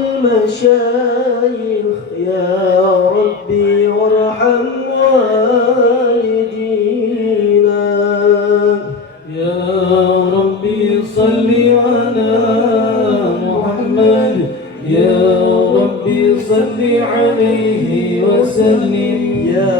المشايخ يا ربي وارحم والدينا. يا ربي صل على محمد، يا ربي صل عليه وسلم. يا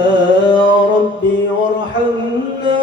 ربي وارحمنا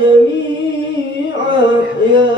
جميعا، يا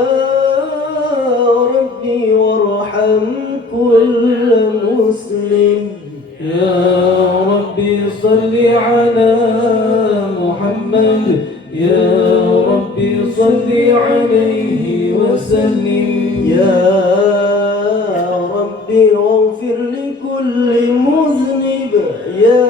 ربي وارحم كل مسلم. يا ربي صل على محمد، يا ربي صل عليه وسلم. يا ربي واغفر لكل مذنب، يا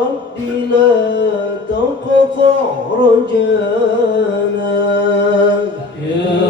ربي لا تقطع رجانا. يا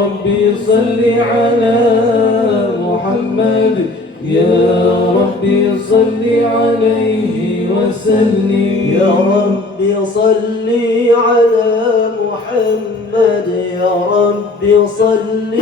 ربي صل على محمد، يا ربي صل عليه وسلم. يا ربي صل على محمد، يا ربي صل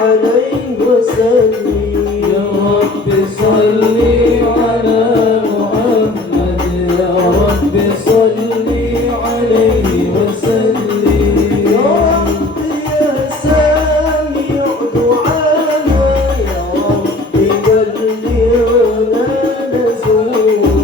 عليه وسلم. يا ربي صل على محمد، يا ربي صل عليه وسلم. يا ربي يا سامع دعانا، يا ربي بلغنا نزول.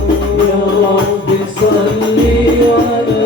يا ربي صل على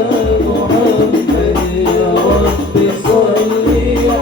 محمد، يا ربي صل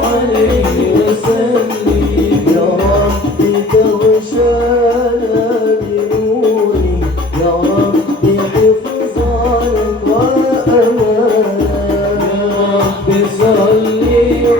عليه وسلم. يا ربي تغشانا بنوري، يا ربي حفظك وأمانا. يا ربي صل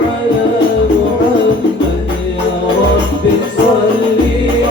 على محمد، يا ربي صل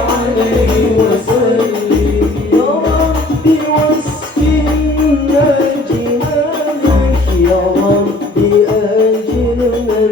عليه وسلم. يا ربي واسكننا جنانك، يا ربي أجرنا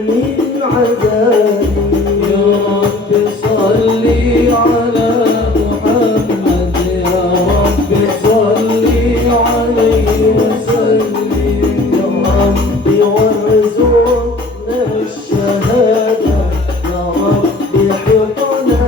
من عذابك. يا ربي صل على محمد، يا ربي صل عليه وسلم. يا ربي وارزقنا الشهادة، يا ربي حطنا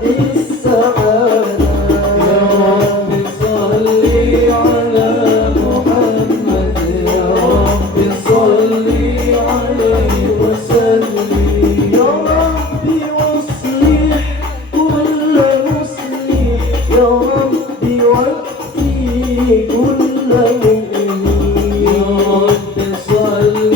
بالسعادة. يا ربي صل على محمد، يا ربي صل عليه وسلم. يا ربي واصلح كل مصلح، يا ربي واكفي كل مؤمن. يا ربي صل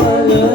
على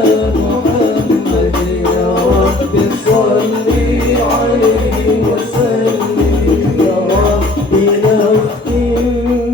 محمد، يا ربي صل عليه وسلم. يا ربي نختم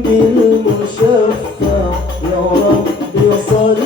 بالمشفع، يا ربي صل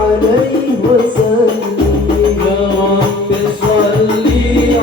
عليه وسلم. يا ربي صل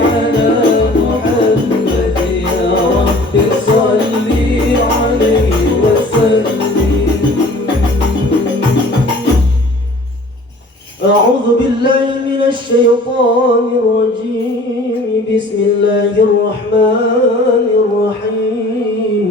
على محمد، يا ربي صل عليه وسلم. أعوذ بالله من الشيطان الرجيم، بسم الله الرحمن الرحيم.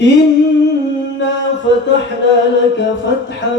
إنا فتحنا لك فتحا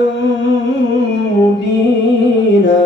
مبينا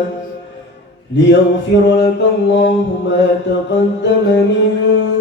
ليغفر لك الله ما تقدم من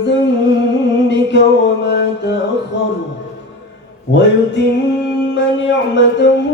ذنبك وما تأخر، ويتم نعمته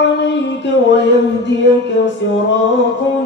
عليك ويهديك صراطا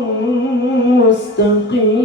مستقيما،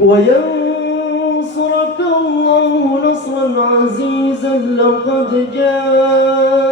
وينصرك الله نصرا عزيزا. لقد جاءكم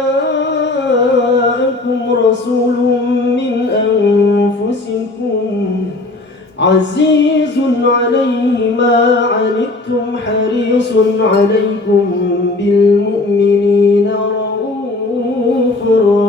رسول من أنفسكم عزيز عليه ما عنتم حريص عليكم بالمؤمنين رؤوف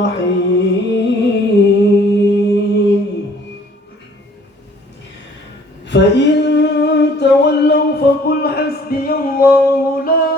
رحيم. فإن تولوا فقل حسبي الله لا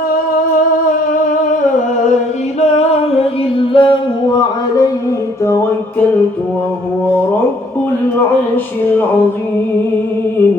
إله إلا هو عليه توكلت وهو رب العرش العظيم.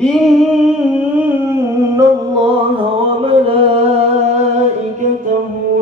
إن الله وملائكته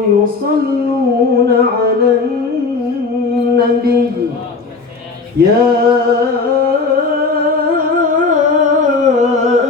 يصلون على النبي يا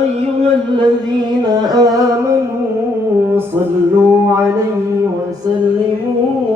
أيها الذين آمنوا صلوا عليه وسلموا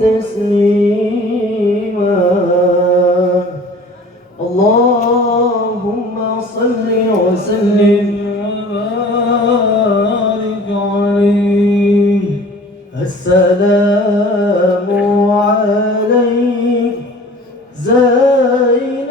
تسليما اللهم صل وسلم وبارك عليه السلام عليك زين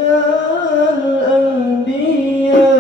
الأنبياء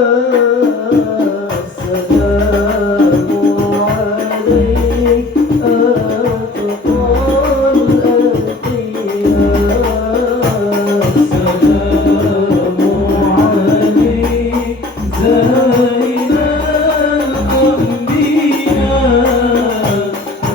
السلام عليك أتقى الأتقياء السلام عليك زين الأنبياء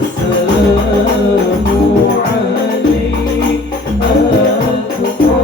السلام عليك أتقى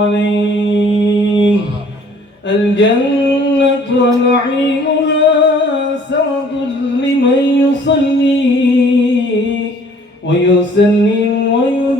عليه. الجنة ونعيمها سعد لمن يصلي ويسلم ويبارك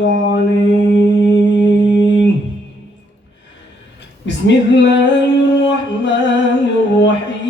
عليه. بسم الله الرحمن الرحيم.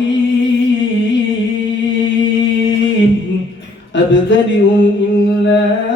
أبتدئ الإملاء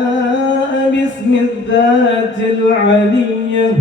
باسم الذات العلية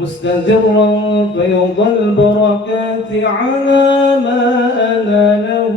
مستدرا فيض البركات على ما أنا له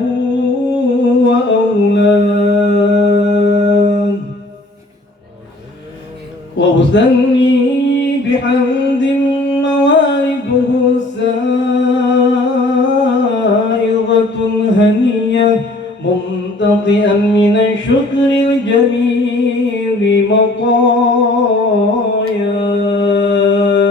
وأولاه. وأثني بحمد موارده سائغة هنية ممتطئا من الشكر الجميل مطايا.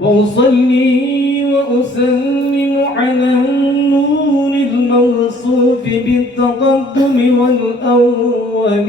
وأصلي وأسلم على النور الموصوف بالتقدم والأولية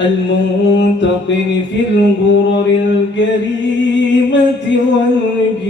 المنتقل في الغرر الكريمة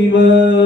والجبال.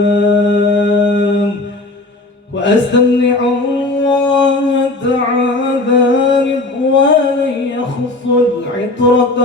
وأستمنع الله تعالى رضوانا يخص العطرة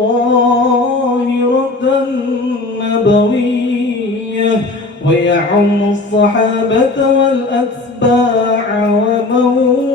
الطاهرة النبوية ويعم الصحابة والأتباع ومن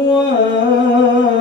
والاه.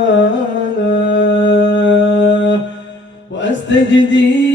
وأستجدي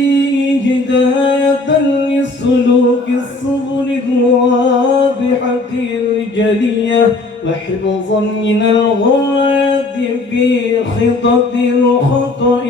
هداية للسلوك السبل الواضحة الجلية وحفظا من الغاية في خطط الخطأ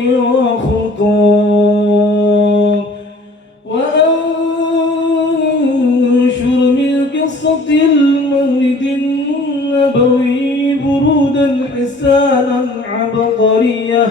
وخطاه. وأنشر من قصة المولد النبوي برودا حسانا عبقرية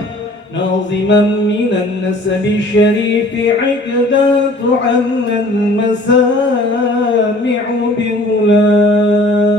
ناظما من النسب الشريف عقدا تعنى المسامع بغلام.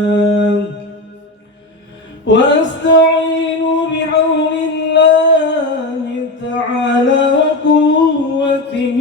وأستعين بعون الله تعالى وقوته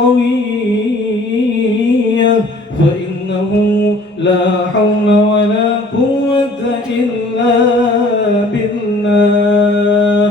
القوية فإنه لا حول ولا قوة إلا بالله.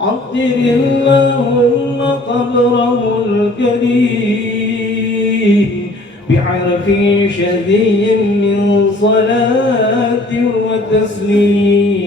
عطر اللهم قبره الكريم بعرف شذي من صلاة وتسليم.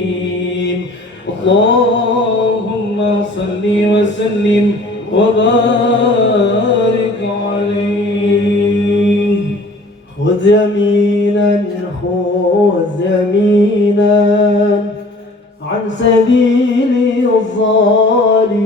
اللهم صل وسلم وبارك عليه. خذ يمينا خذ يمينا عن سبيل الظالمين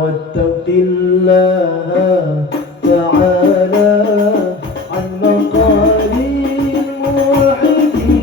واتق الله تعالى عن مقال الموحدين.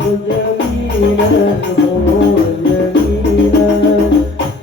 خذ يمينا خذ يمينا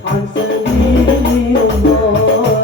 عن سبيل الظالمين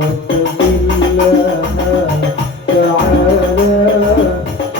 واتق الله تعالى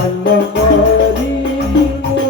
عن مقال الموحدين.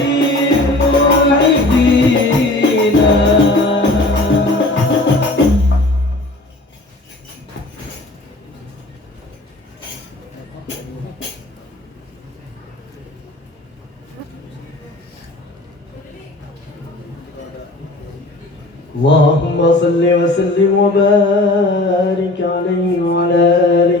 اللهم صل وسلم وبارك عليه وعلى آله.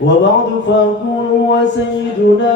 وبعد فأقول وسيدنا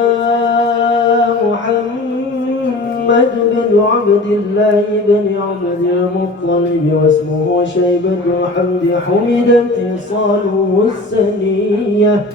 محمد بن عبد الله بن عبد المطلب واسمه شيبة الحمد حمدت صاله السنية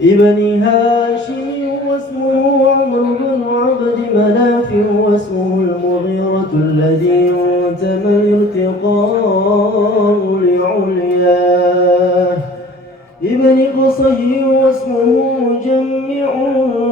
ابن هاشم واسمه عمرو بن عبد مناف واسمه المغيرة الذي انتمى الارتقاء لعلياه ابن قصي واسمه مجمع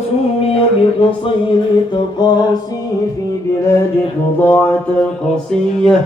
سمي بقصي لتقاصي في بلاد قضاعة القصية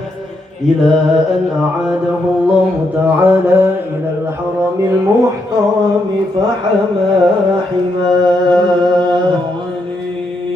إلى أن أعاده الله تعالى إلى الحرم المحترم فحمى حماه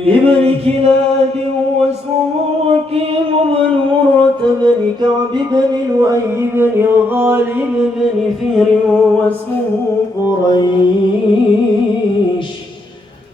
ابن كلاب واسمه وكيم بن مرة بن كعب بن لؤي بن غالب بن فهر واسمه قريش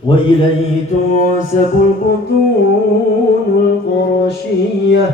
وإليه تنسب البطون القرشية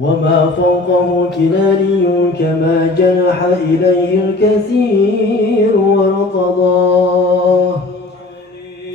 وما فوقه كناني كما جنح إليه الكثير وارتضاه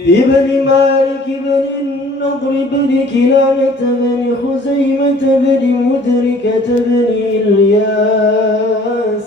ابن مالك بن النضر بن كنانة بن خزيمة بن مدركة بن إلياس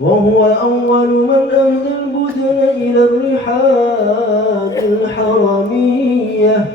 وهو أول من أهدى البدن إلى الرحاب الحرمية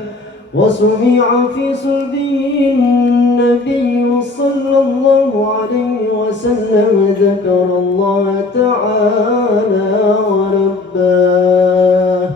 وسمع في صلبه النبي صلى الله عليه وسلم ذكر الله تعالى ورباه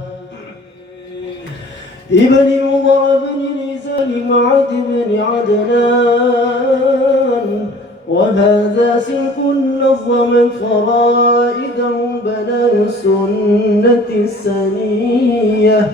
ابن مضر بن نزال معد بن عدنان وهذا سلك نظمت فرائده بنان السنة السنية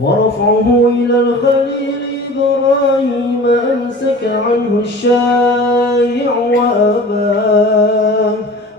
ورفعه إلى الخليل إبراهيم أمسك عنه الشائع وأباه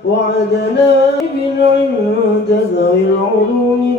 وعدنا عند ذوي العلوم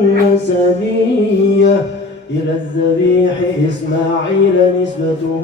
النسبية إلى الذبيح إسماعيل نسبته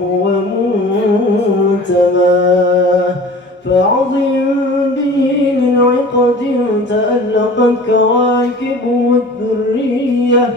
ومنتماه فعظم به من عقد تألقت كواكبه الذرية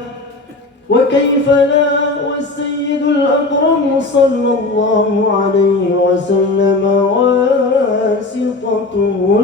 وكيف لا والسيد الأكرم صلى الله عليه وسلم واسطته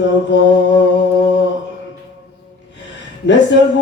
المنتقى نسب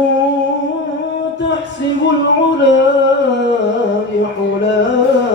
تحسب العلا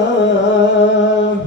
بحلاه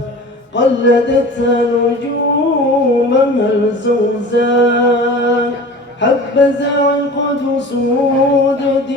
قلدتها نجومها الزوزاء حبذا عقد سودة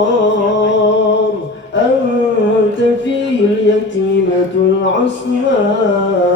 وفخار أنت فيه اليتيمة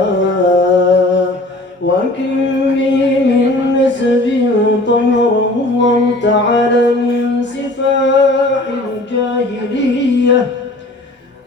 العصماء وأكرم به من نسب طهره الله تعالى من سفاح الجاهلية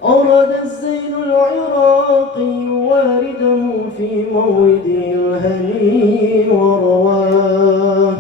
أورد الزين العراقي وارده في مورده الهني ورواه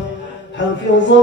حفظ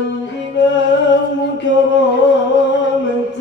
الإله كرامة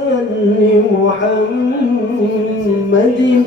لمحمد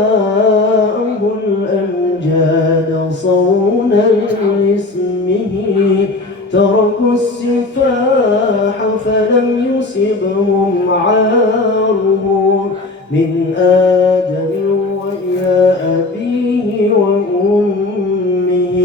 آباءه الأمجاد صونا لاسمه تركوا السفاح فلم يصبهم عاره من آدم وإلى أبيه وأمه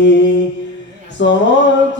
صرى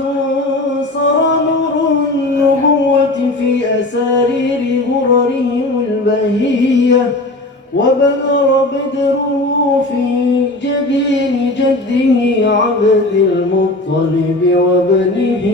نور النبوة في أسارير غررهم البهية وبدر بدره في جبين جده عبد المطلب وبنه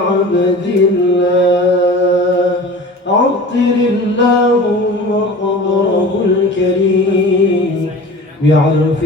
عبد الله عطر اللهم قبره الكريم بعرف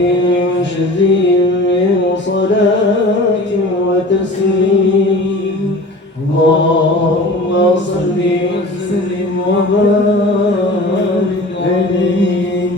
شديد من صلاة وتسليم اللهم صل وسلم وبارك عليه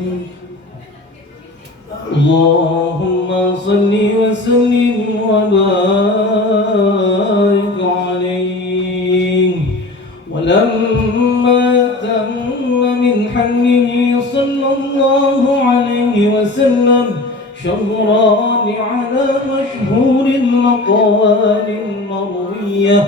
اللهم صل وسلم وبارك عليه ولما تم من حمله صلى الله عليه وسلم شهران على مشهور الأقوال المروية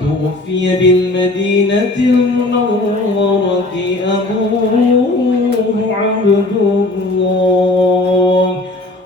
توفي بالمدينة المنورة أبوه عبد الله،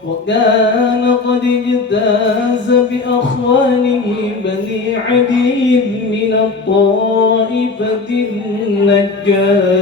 وكان قد اجتاز بأخوانه بني عدي من الطائفة النجارية،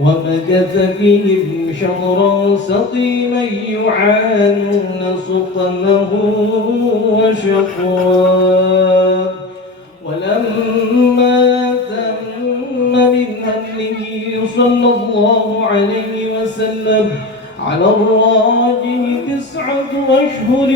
ومكث فيهم شهرا سقيما يعانون سقمه وشقواه. ولما تم من أهله صلى الله عليه وسلم على الراجح 9 أشهر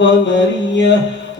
قمرية،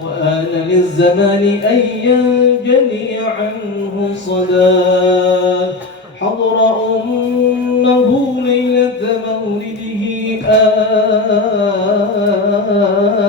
وآن للزمان أن ينجلي عنه صداه، حضر أمه ليلة مولده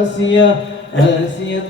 آسية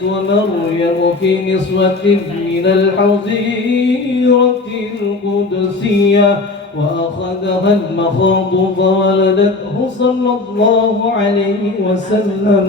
ومريم في نسوة من الحظيرة القدسية، وأخذها المخاض فولدته صلى الله عليه وسلم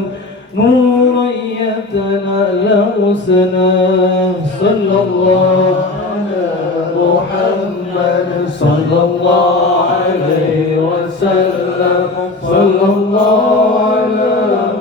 نورا يتلألأ سناه. صلى الله على محمد صلى الله عليه وسلم، صلى الله على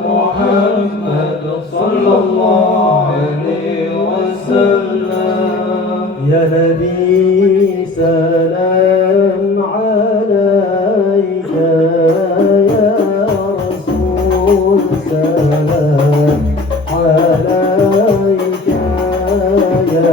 محمد صلى الله عليه وسلم. يا نبي سلام عليك، يا رسول سلام عليك، يا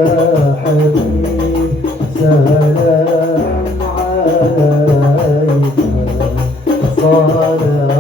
حبيب سلام عليك، صلوات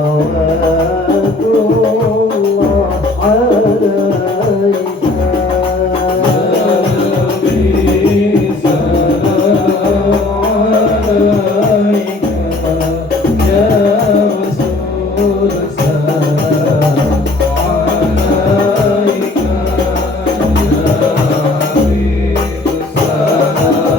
الله عليك.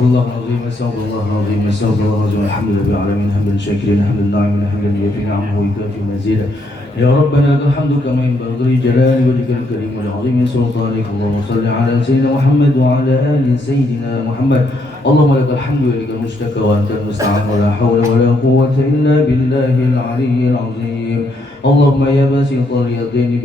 Astaghfirullah al-azim, astaghfirullah al-azim, astaghfirullah al-azim. Alhamdulillah alamin, hamdan syakirin, hamdan na'imin, hamdan yafi ni'amahu wa yukafi mazida. Ya Rabbana lakal hamdu kama yanbaghi li jalali wajhikal karim wa li 'azimi sultanik. Allahumma shalli ala sayyidina Muhammad wa ala ali sayyidina Muhammad. Allahumma lakal hamdu wa lakal mushtaka wa antal musta'an wa la hawla wa la quwwata illa billahil 'aliyyil 'azim. اللهم يا باسط اليدين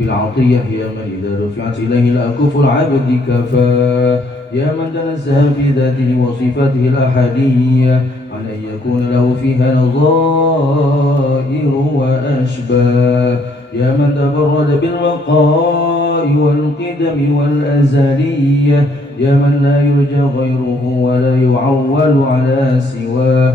بالعطية يا من إذا رفعت إليه الأكف العبد كفى يا من تنزه بذاته وصفاته الأحدية عن أن يكون له فيها نظائر وأشباه يا من تفرد بالبقاء والقدم والأزلية يا من لا يرجى غيره ولا يعول على سواه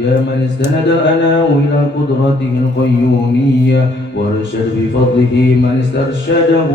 يا من استند الأنام إلى قدرته القيومية ورشد بفضله من استرشده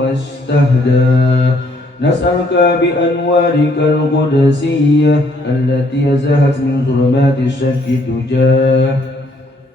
واستهدى نسألك بأنوارك القدسية التي أزاحت من ظلمات الشك تجاه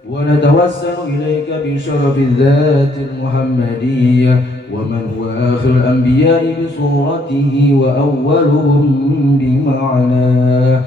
ونتوسل إليك بشرف الذات المحمدية ومن هو آخر الأنبياء بصورته وأولهم بمعناه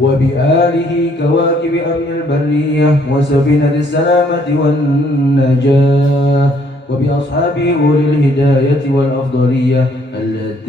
وبآله كواكب أمن البرية وسفينة السلامة والنجاة وبأصحابه أولي الهداية والأفضلية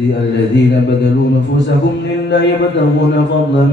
الذين بذلوا نفوسهم لله يبتغون فضلا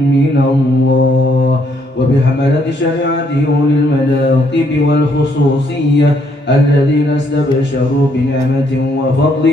من الله وبحملة شريعته أولي المناقب والخصوصية الذين استبشروا بنعمة وفضل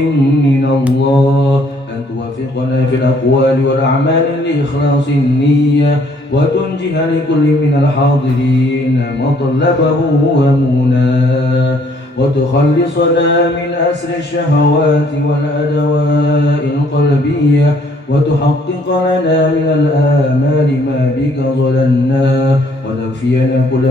من الله أن توفقنا في الأقوال والأعمال لإخلاص النية وتنجح لكل من الحاضرين مطلبه ومناه وتخلصنا من أسر الشهوات والأدواء القلبية وتحقق لنا من الآمال ما بك ظللنا ونكفينا كل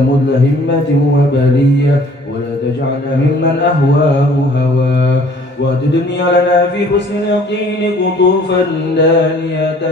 مدلهمة وبلية ولا تجعلنا ممن أهواه هواه وتدني لنا في حسن اليقين قطوفا دانية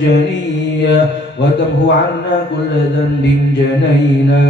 جنية وتمحو عنا كل ذنب جنينا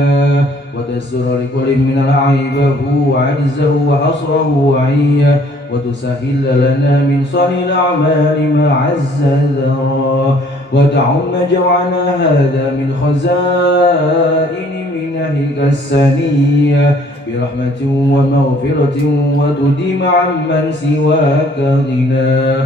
وتسر لكل من عيبه وعجزه وحصره وعيه وتسهل لنا من صنع الأعمال ما عز ذرا وتعم جوعنا هذا من خزائن منهك السنية برحمة ومغفرة وتديم عمن سواك غنى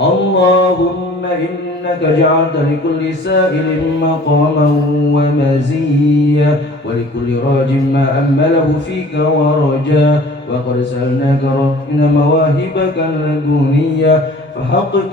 اللهم إنك جعلت لكل سائل مقاما ومزية ولكل راج ما أمله فيك ورجاه وقد سألناك ربنا مواهبك اللدنية فحقق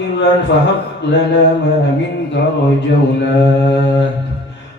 لنا ما منك رجوناه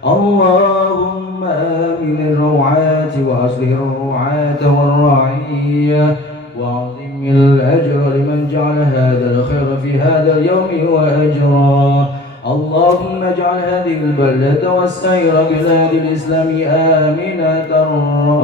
اللهم آمن الروعات وأصلح الرعاة والرعية وأعظم الأجر لمن جعل هذا الخير في هذا اليوم وأجراه اللهم اجعل هذه البلدة والسائر بلاد الإسلام آمنة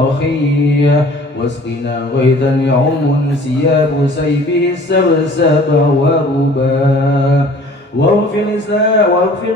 رخية واسقنا غيثا يعم انسياب سيفه السبسب ورباه واغفر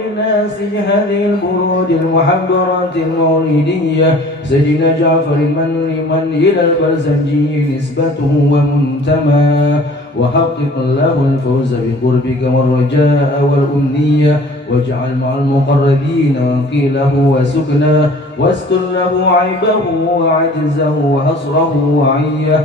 للناس هذه البرود المحبرات المولدية سيدنا جعفر من إلى البرزنجي نسبته ومنتمى وحقق له الفوز بقربك والرجاء والأمنية واجعل مع المقربين وكيله وسكناه واستر له عيبه وعجزه وحصره وعيه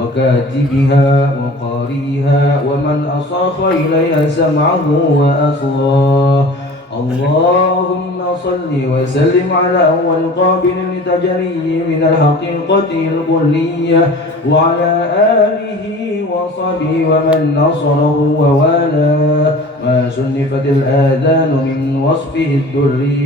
وكاتبها وقارئها ومن أصاخ إليها سمعه وأصغاه اللهم صل وسلم على أول قابل لتجلي من الحقيقة الكلية وعلى آله وصحبه ومن نصره ووالاه ما سنفت الآذان من وصفه الدري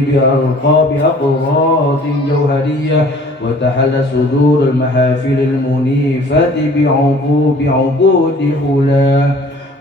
بألقاب أقراط جوهرية وتحل صدور المحافل المنيفة بعقود هلاه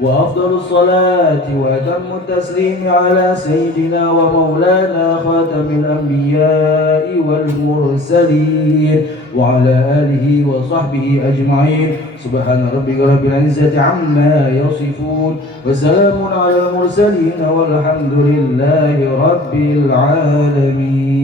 وأفضل الصلاة وأتم التسليم على سيدنا ومولانا خاتم الأنبياء والمرسلين وعلى آله وصحبه أجمعين سبحان ربك رب العزة عما يصفون وسلام على المرسلين والحمد لله رب العالمين.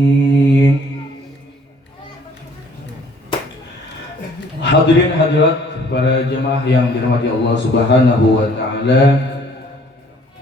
Hadirin hadirat para jemaah yang dirahmati Allah Subhanahu wa taala.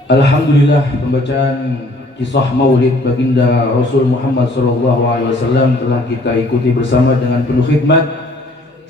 Alhamdulillah pembacaan kisah maulid baginda Rasul Muhammad SAW telah kita ikuti bersama dengan penuh khidmat.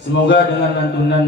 Semoga dengan lantunan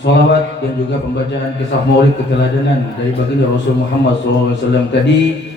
sholawat dan juga pembacaan kisah maulid keteladanan dari baginda Rasul Muhammad SAW tadi,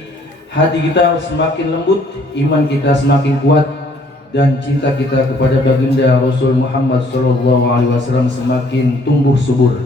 hati kita semakin lembut, iman kita semakin kuat, dan cinta kita kepada baginda Rasul Muhammad SAW semakin tumbuh subur.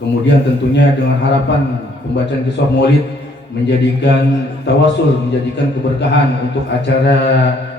Kemudian tentunya dengan harapan pembacaan kisah maulid menjadikan tawasul, menjadikan keberkahan untuk acara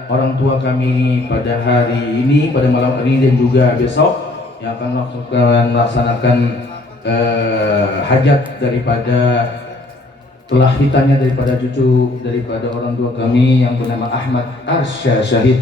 orang tua kami pada hari ini, pada malam hari ini dan juga besok yang akan melaksanakan hajat daripada telah hitanya daripada cucu daripada orang tua kami yang bernama Ahmad Arsya Syahid.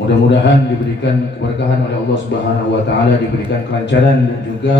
Mudah-mudahan diberikan keberkahan oleh Allah Subhanahu wa taala, diberikan kelancaran dan juga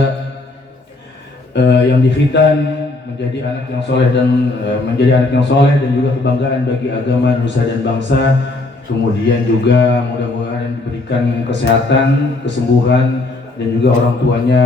yang dikhitan menjadi anak yang soleh dan juga kebanggaan bagi agama, nusa dan bangsa. Kemudian juga mudah-mudahan diberikan kesehatan, kesembuhan, dan juga orang tuanya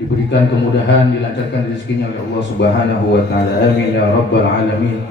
diberikan kemudahan, dilancarkan rezekinya oleh Allah Subhanahu wa taala. Amin ya rabbal alamin.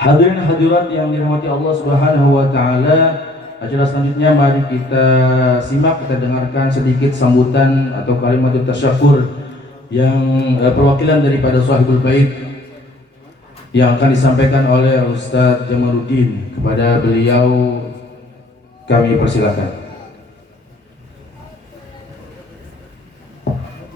Hadirin hadirat yang dirahmati Allah Subhanahu wa taala, acara selanjutnya mari kita simak, kita dengarkan sedikit sambutan atau kalimat tasyakur yang perwakilan daripada Sahibul Bait yang akan disampaikan oleh Ustadz Jamaluddin. Kepada beliau kami persilakan.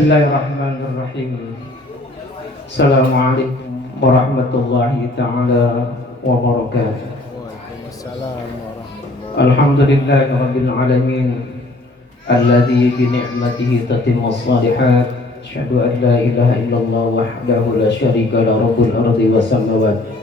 Bismillahirrahmanirrahim. Assalamualaikum warahmatullahi ta'ala wabarakatuh. Waalaikumsalam warahmatullahi Alhamdulillahi rabbil alamin alladzi bi ni'matihi tatimmu shalihat. Asyhadu an la ilaha illallah wahdahu la syarika la rabbul ardi was samawati.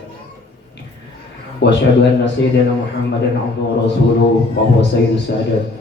Wa asyhadu anna sayyidina Muhammadan abduhu wa rasuluhu wa huwa sayyidus sadat.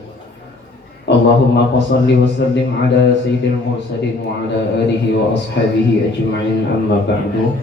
Allahumma salli wa sallim ala sayyidil mursalin wa ala alihi wa ashabihi ajma'in, amma ba'du.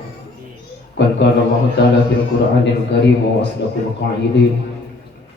Qad qala Allah ta'ala fil Qur'anil Karim wa asdaqul qa'ilin.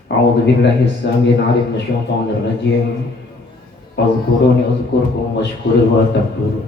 A'udzu billahi as-sami'il 'alim minasy syaithanir rajim. Azkuruni azkurkum washkuru wa takfurun.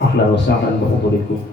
Ahlan wa sahlan bi hudurikum.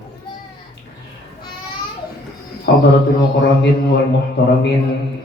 Hadratul mukarramin wal muhtaramin,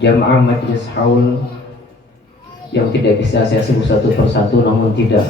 jamaah majlis haul yang tidak bisa saya sebut satu persatu, namun tidak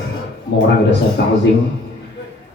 mengurangi rasa ta'zim,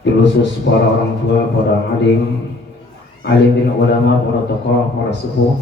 khusus para orang tua, para alim bin ulama, para tokoh, para sepuh,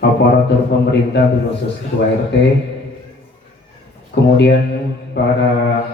aparatur pemerintah, khusus ketua RT, kemudian para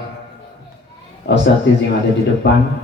asatiz yang ada di depan,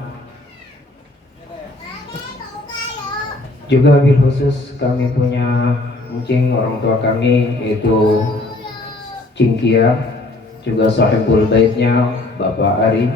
juga khusus kami punya kucing orang tua kami, yaitu Cingkia, juga Sahibul Baitnya Bapak Ari.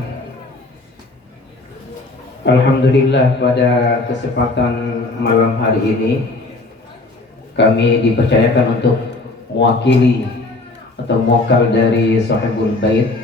Alhamdulillah pada kesempatan malam hari ini kami dipercayakan untuk mewakili atau mewakil dari Sahibul Bait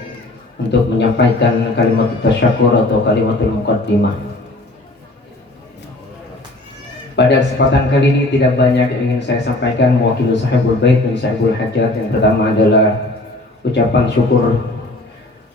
untuk menyampaikan kalimat tasyakur atau kalimatul muqaddimah. Pada kesempatan kali ini tidak banyak yang ingin saya sampaikan mewakili Sahibul Bait dan Sahibul Hajat. Yang pertama adalah ucapan syukur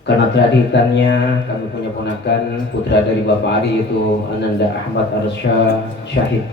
karena terhadirannya kami punya ponakan putra dari Bapak Ari, yaitu Ananda Ahmad Arsya Syahid,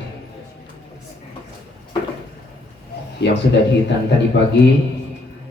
yang sudah dihitan tadi pagi.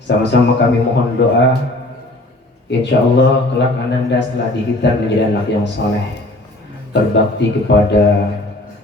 Sama-sama kami mohon doa, insya Allah kelak Ananda setelah dihitan menjadi anak yang saleh, berbakti kepada,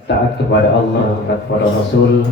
taat kepada Allah, taat kepada Rasul,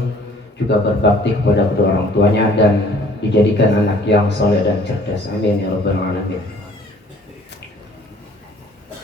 juga berbakti kepada kedua orang tuanya, dan dijadikan anak yang soleh dan cerdas. Amin ya rabbal alamin.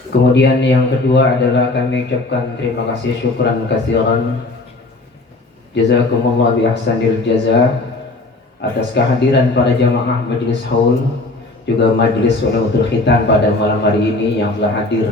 Kemudian yang kedua adalah kami ucapkan terima kasih, syukran kasiran, jazakumullah bi ahsanil jaza, atas kehadiran para jamaah majlis haul, juga majlis ulamatul khitan pada malam hari ini yang telah hadir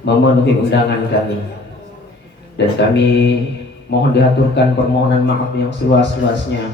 memenuhi undangan kami. Dan kami mohon diaturkan permohonan maaf yang seluas-luasnya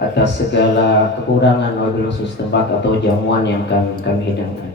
atas segala kekurangan wabil khusus tempat atau jamuan yang kami hidangkan.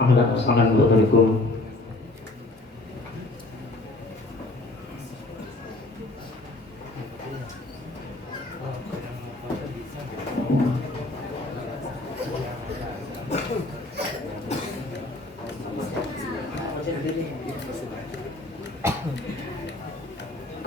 Ahlan wa sahlan bikum.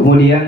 Kemudian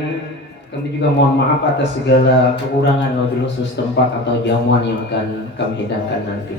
kami juga mohon maaf atas segala kekurangan wabil khusus tempat atau jamuan yang akan kami hidangkan nanti.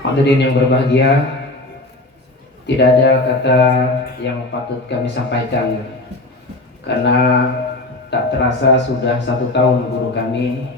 Hadirin yang berbahagia, tidak ada kata yang patut kami sampaikan karena tak terasa sudah 1 tahun guru kami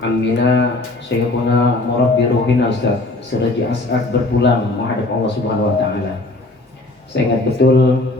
Amina Syekhuna Murabbi Ruhina Ustaz Siraji As'ad berpulang menghadap Allah Subhanahu wa taala. Saya ingat betul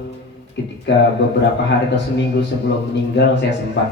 ketika beberapa hari atau seminggu sebelum meninggal saya sempat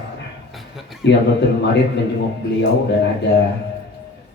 di Abdul Marid menjenguk beliau, dan ada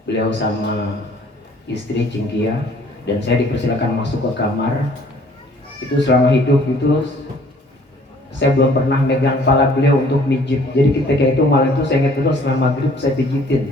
beliau sama istri Cingkia, dan saya dipersilakan masuk ke kamar. Itu selama hidup itu saya belum pernah megang kepala beliau untuk mijit. Jadi ketika itu malam itu saya ingat betul selama maghrib saya pijitin.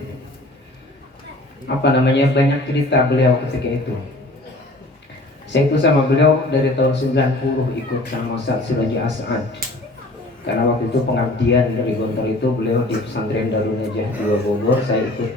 Banyak cerita beliau ketika itu. Saya itu sama beliau dari tahun 90 ikut sama Ustaz Siraji As'ad. Karena waktu itu pengabdian dari Gontor itu beliau di pesantren Darul Najah di Bogor, saya ikut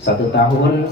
1 tahun.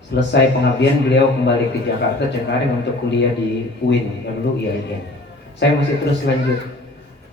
Selesai pengabdian beliau kembali ke Jakarta Cengkareng untuk kuliah di UIN, dulu IAIN. Saya masih terus lanjut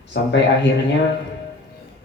sampai akhirnya,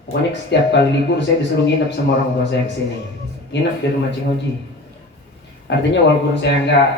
pokoknya setiap kali libur saya disuruh nginep sama orang tua saya kesini, nginep di rumah Cing Hoji. Artinya walaupun saya nggak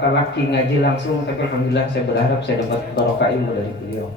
laki ngaji langsung, tapi alhamdulillah saya berharap saya dapat barokah ilmu dari beliau.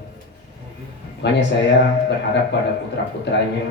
Makanya saya berharap pada putra-putranya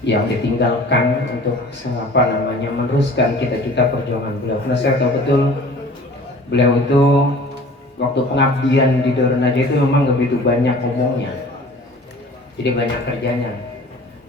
yang ditinggalkan untuk meneruskan cita-cita perjuangan beliau. Karena saya tahu betul beliau itu waktu pengabdian di Darul Najah itu memang nggak begitu banyak ngomongnya, jadi banyak kerjanya.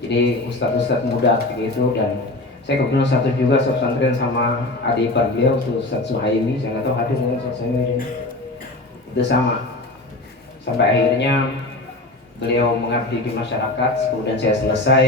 Jadi ustadz-ustadz muda begitu, dan saya kebetulan satu juga pesantren sama adik ipar beliau, Ustadz Suhaimi. Saya nggak tahu hadir mungkin Ustadz Suhaimi itu sama. Sampai akhirnya beliau mengabdi di masyarakat. Kemudian saya selesai,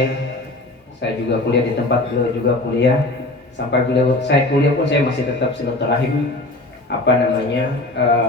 saya juga kuliah di tempat beliau juga kuliah. Sampai saya kuliah pun saya masih tetap silaturahim,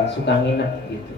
suka nginep gitu.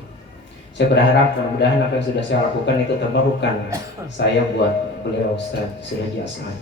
Saya berharap mudah-mudahan apa yang sudah saya lakukan itu terbarukan saya buat beliau Ustaz Siraji As'ad.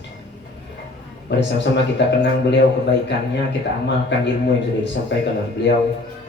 Mari sama-sama kita kenang beliau, kebaikannya, kita amalkan ilmu yang sudah disampaikan oleh beliau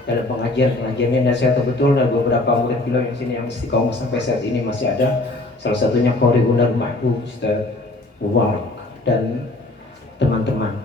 dalam pengajian-pengajiannya. Dan saya tahu betul ada beberapa murid beliau yang sini yang istiqomah sampai saat ini masih ada. Salah satunya Qori Unar Mahbub, Ustaz Mubarak, dan teman-teman.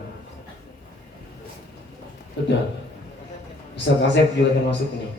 Betul. Ustaz Asep juga termasuk nih.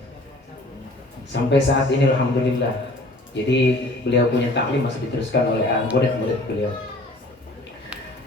Sampai saat ini alhamdulillah. Jadi beliau punya taklim masih diteruskan oleh murid-murid beliau.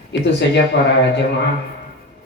Itu saja para jemaah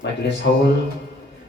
Majelis Haul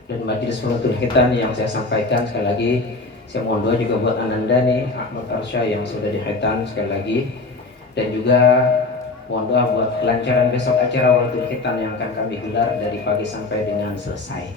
dan Majelis Penutul Khitan yang saya sampaikan. Sekali lagi saya mohon doa juga buat Ananda nih, Ahmad Arsya yang sudah di khitan sekali lagi, dan juga mohon doa buat kelancaran besok acara Penutul Khitan yang akan kami gelar dari pagi sampai dengan selesai.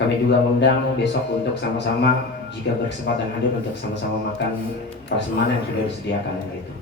Kami juga mengundang besok untuk sama-sama jika berkesempatan hadir untuk sama-sama makan prasmanan yang sudah disediakan gitu.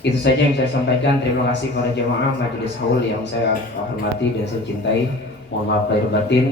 Itu saja yang saya sampaikan. Terima kasih para jemaah Majelis Haul yang saya hormati dan saya cintai. Mohon maaf lahir batin.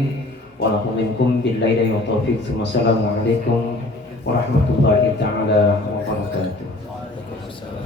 Wallahu minkum billahi wa taufiq. Wassalamualaikum warahmatullahi taala wabarakatuh.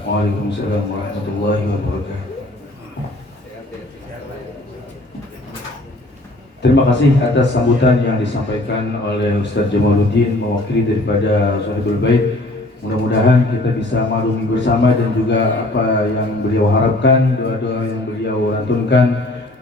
Waalaikumsalam warahmatullahi wabarakatuh. Terima kasih atas sambutan yang disampaikan oleh Ustaz Jamaluddin mewakili daripada Sahibul Bait. Mudah-mudahan kita bisa maklumi bersama dan juga apa yang beliau harapkan, doa-doa yang beliau lantunkan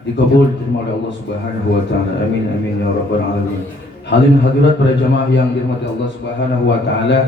dikabul diterima oleh Allah Subhanahu wa taala. Amin amin ya rabbal alamin. Hadirin hadirat para jamaah yang dirahmati Allah Subhanahu wa taala.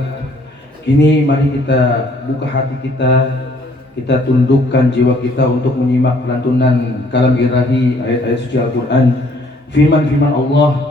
Kini mari kita buka hati kita tundukkan jiwa kita untuk menyimak lantunan kalam ilahi, ayat-ayat suci Al-Qur'an, firman-firman Allah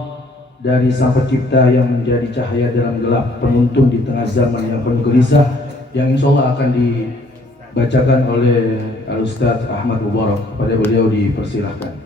dari Sang Pencipta yang menjadi cahaya dalam gelap, penuntun di tengah zaman yang penuh gelisah, yang insya Allah akan dibacakan oleh Al-Ustaz Ahmad Mubarak. Kepada beliau dipersilahkan.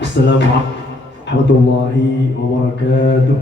السلام عليكم ورحمة الله وبركاته.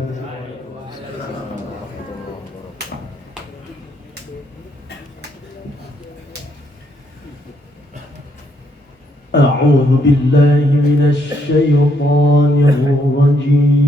أعوذ بالله من الشيطان الرجيم.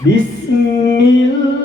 بسم الله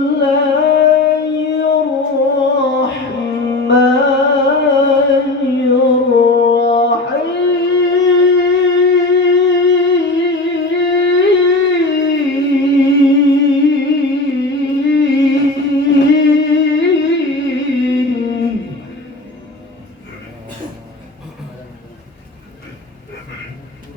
الرحمن الرحيم.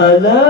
ألا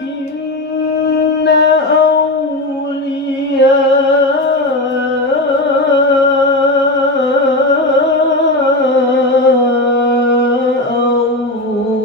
إن أولياء الله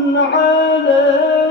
لا خوف عليهم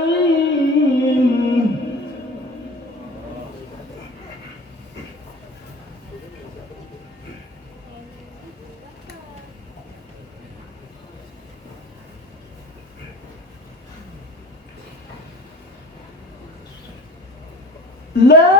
لا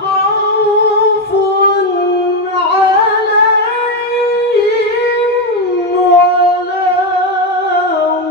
خوف عليهم ولا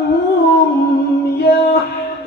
هم يحزنون.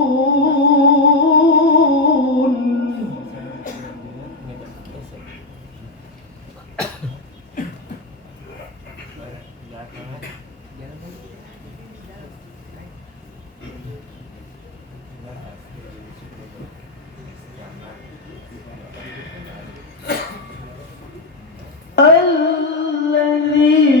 الذين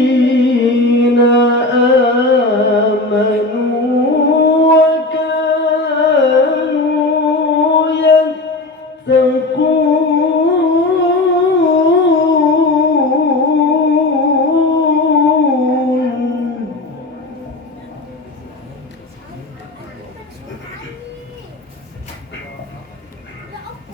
آمنوا وكانوا يتقون.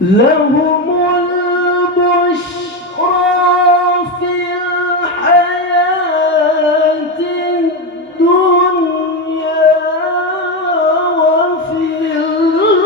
لهم البشرى في الحياة الدنيا وفي الآخرة.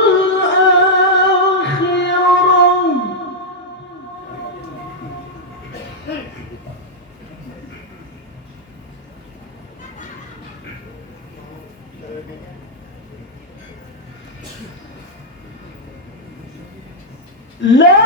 لا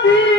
تبديل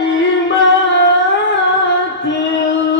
لكلمات الله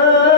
ذلك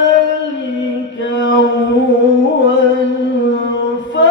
هو الفوز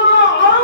العظيم.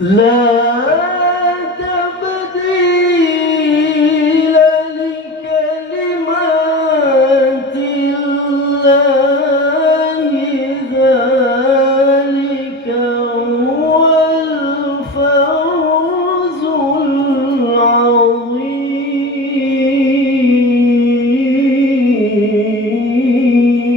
لا تبديل لكلمات الله ذلك هو الفوز العظيم.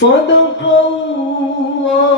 صدق الله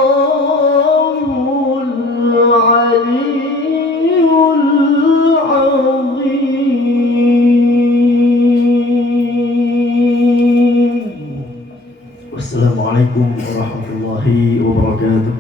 Assalamualaikum warahmatullahi wabarakatuh.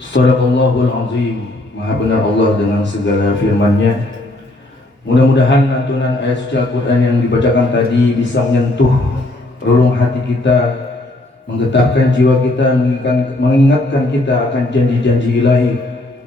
Sadaqallahul azim. Maha benar Allah dengan segala firman-Nya. Mudah-mudahan lantunan ayat suci Al-Quran yang dibacakan tadi bisa menyentuh relung hati kita, menggetarkan jiwa kita, mengingatkan kita akan janji-janji ilahi.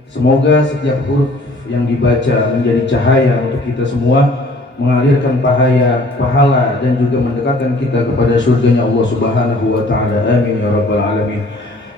Semoga setiap huruf yang dibaca menjadi cahaya untuk kita semua, mengalirkan pahala dan juga mendekatkan kita kepada surganya Allah Subhanahu wa taala. Amin ya rabbal alamin.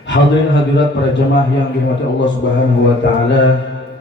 Hadirin hadirat para jamaah yang dirahmati Allah Subhanahu wa taala,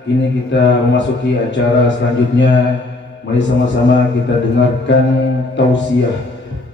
ini kita memasuki acara selanjutnya. Mari sama-sama kita dengarkan tausiah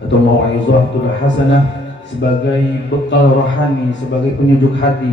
atau mau'izatul hasanah sebagai bekal rohani, sebagai penyejuk hati.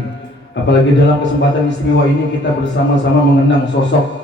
Apalagi dalam kesempatan istimewa ini kita bersama-sama mengenang sosok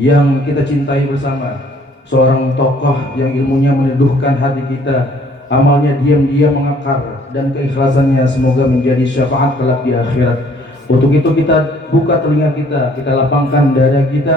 yang kita cintai bersama, seorang tokoh yang ilmunya meneduhkan hati kita, amalnya diam-diam mengakar, dan keikhlasannya semoga menjadi syafaat kelak di akhirat. Untuk itu kita buka telinga kita lapangkan dada kita,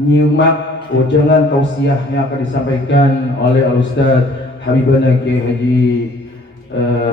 nyimak ujangan tausiah yang akan disampaikan oleh Al-Ustaz Habibana Kiai Haji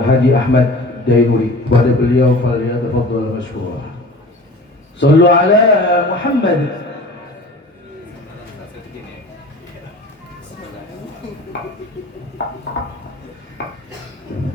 Hadi Ahmad Dainuri. Kepada beliau falyatafaddal masykur. Sallu ala Muhammad.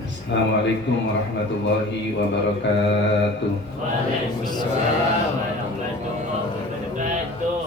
Assalamualaikum warahmatullahi wabarakatuh. Waalaikumsalam warahmatullahi wabarakatuh.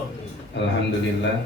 Alhamdulillah.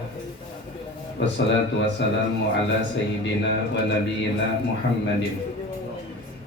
Wassalatu wassalamu ala sayyidina wa nabiyyina Muhammadin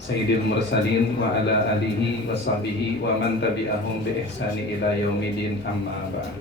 sayyidil mursalin wa ala alihi wa sahbihi wa man tabi'ahum bi ihsani ila yaumidin, amma ba'd.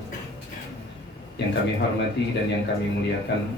Yang kami hormati dan yang kami muliakan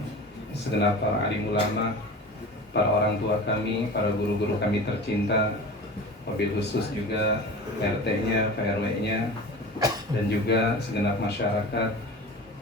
segenap para alim ulama, para orang tua kami, para guru-guru kami tercinta, wabil khusus juga RT-nya, PRW-nya, dan juga segenap masyarakat,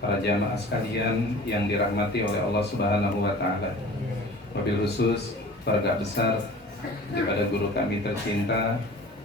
para jamaah sekalian yang dirahmati oleh Allah Subhanahu wa taala. Wabil khusus keluarga besar daripada guru kami tercinta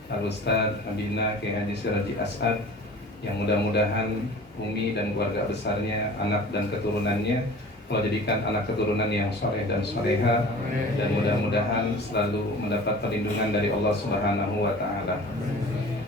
Al-Ustaz Abina Kiai Haji Siraji As'ad, yang mudah-mudahan Umi dan keluarga besarnya, anak dan keturunannya Allah jadikan anak keturunan yang soleh dan soleha, dan mudah-mudahan selalu mendapat perlindungan dari Allah Subhanahu wa taala.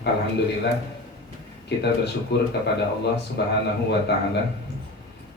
Alhamdulillah, kita bersyukur kepada Allah Subhanahu wa taala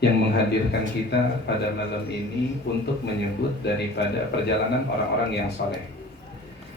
yang menghadirkan kita pada malam ini untuk menyebut daripada perjalanan orang-orang yang soleh.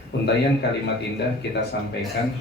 Untayan kalimat indah kita sampaikan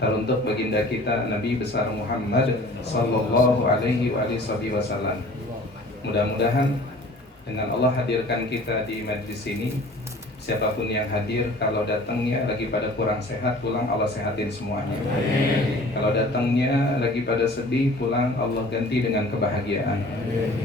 teruntuk baginda kita Nabi besar Muhammad sallallahu alaihi wasallam. Mudah-mudahan dengan Allah hadirkan kita di majlis ini, siapapun yang hadir, kalau datangnya lagi pada kurang sehat, pulang Allah sehatin semuanya. Kalau datangnya lagi pada sedih, pulang Allah ganti dengan kebahagiaan.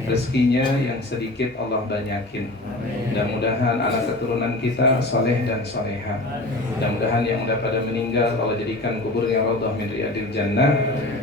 Rezekinya yang sedikit Allah banyakin. Mudah-mudahan anak keturunan kita soleh dan soleha. Mudah-mudahan yang udah pada meninggal Allah jadikan kuburnya raudhah min riyadil jannah.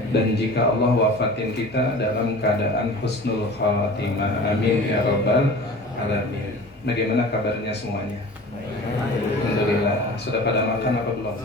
Dan jika Allah wafatin kita dalam keadaan husnul khatimah, amin ya rabbal alamin. Bagaimana kabarnya semuanya? Alhamdulillah. Sudah pada makan apa belum?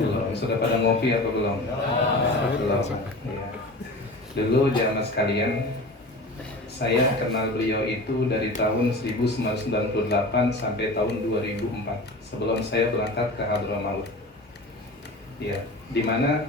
Belum. Sudah pada ngopi apa belum? Belum. Ya. Dulu jamaah sekalian, saya kenal beliau itu dari tahun 1998 sampai tahun 2004, sebelum saya berangkat ke Hadramaut. Ya, di mana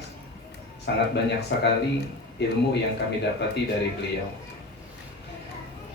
sangat banyak sekali ilmu yang kami dapati dari beliau.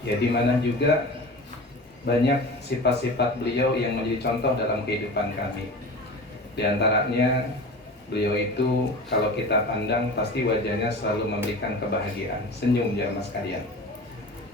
Ya, di mana juga banyak sifat-sifat beliau yang menjadi contoh dalam kehidupan kami. Di antaranya, beliau itu kalau kita pandang pasti wajahnya selalu memberikan kebahagiaan, senyum jamaah sekalian.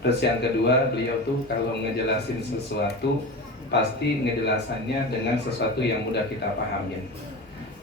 Terus yang kedua, beliau tuh kalau ngejelasin sesuatu pasti ngejelasannya dengan sesuatu yang mudah kita pahamin.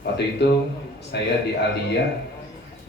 Waktu itu saya di Aliyah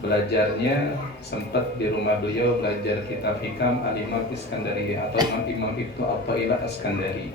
belajarnya sempat di rumah beliau belajar kitab Hikam Al-Imam Iskandari atau Imam Ibnu Athaillah Iskandari,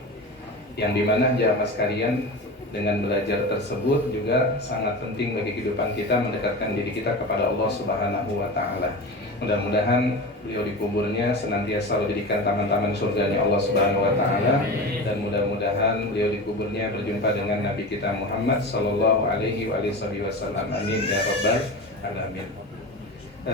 yang dimana jamaah sekalian dengan belajar tersebut juga sangat penting bagi kehidupan kita, mendekatkan diri kita kepada Allah Subhanahu wa taala. Mudah-mudahan beliau dikuburnya senantiasa dijadikan taman-taman surganya Allah Subhanahu wa taala, dan mudah-mudahan beliau dikuburnya berjumpa dengan Nabi kita Muhammad sallallahu alaihi wasallam. Amin ya rabbal alamin.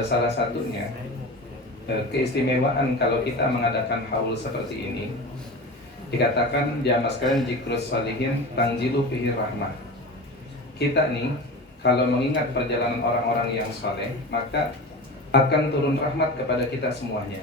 Salah satunya keistimewaan kalau kita mengadakan haul seperti ini, dikatakan jamaah sekalian zikrus salihin tanzilu fihi rahmah. Kita nih kalau mengingat perjalanan orang-orang yang saleh, maka akan turun rahmat kepada kita semuanya.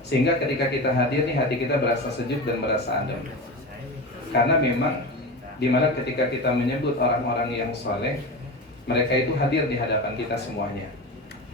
Sehingga ketika kita hadir nih, hati kita berasa sejuk dan berasa adem. Karena memang dimana ketika kita menyebut orang-orang yang saleh, mereka itu hadir di hadapan kita semuanya,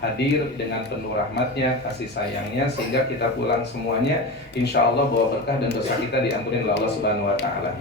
hadir dengan penuh rahmatnya, kasih sayangnya, sehingga kita pulang semuanya insya Allah bawa berkah dan dosa kita diampuni oleh Allah Subhanahu Wa Taala.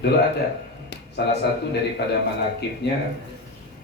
Dulu ada salah satu daripada manakibnya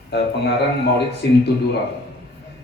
pengarang Maulid Simtudurar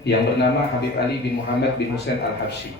yang bernama Habib Ali bin Muhammad bin Husain Al-Habsyi.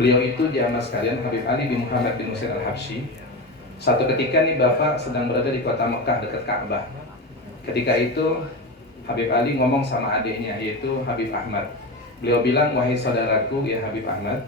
Beliau itu jamaah sekalian, Habib Ali bin Muhammad bin Husain Al-Habsyi, satu ketika nih Bapak sedang berada di kota Mekah dekat Ka'bah. Ketika itu Habib Ali ngomong sama adiknya, yaitu Habib Ahmad. Beliau bilang, wahai saudaraku ya Habib Ahmad,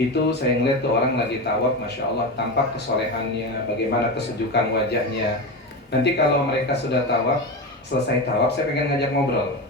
itu saya ngeliat tuh orang lagi tawaf, Masya Allah, tampak kesolehannya, bagaimana kesejukan wajahnya. Nanti kalau mereka sudah tawaf, selesai tawaf, saya pengen ngajak ngobrol.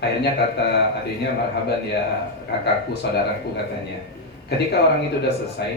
Akhirnya kata adiknya, marhaban ya kakakku, saudaraku katanya. Ketika orang itu sudah selesai,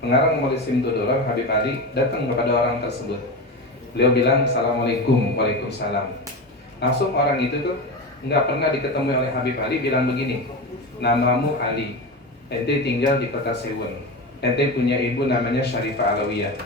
pengarang Maulid Simtudurar Habib Ali datang kepada orang tersebut. Beliau bilang, Assalamualaikum. Waalaikumsalam. Langsung orang itu tuh nggak pernah diketemui oleh Habib Ali, bilang begini, namamu Ali, ente tinggal di kota Sewon, ente punya ibu namanya Syarifah Alawiyah,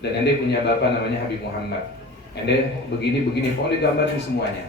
dan ente punya bapak namanya Habib Muhammad, ente begini-begini, pokoknya digambarin semuanya.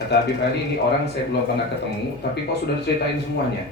Kata Habib Ali, ini orang saya belum pernah ketemu, tapi kok sudah diceritain semuanya.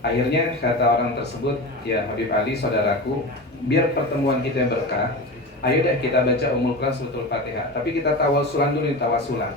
Akhirnya kata orang tersebut, ya Habib Ali saudaraku, biar pertemuan kita berkah, ayo deh kita baca Ummul Quran Suratul Fatihah. Tapi kita tawasulan dulu nih, tawasulan.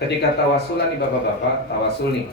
Ketika tawasulan nih bapak-bapak, tawasul nih,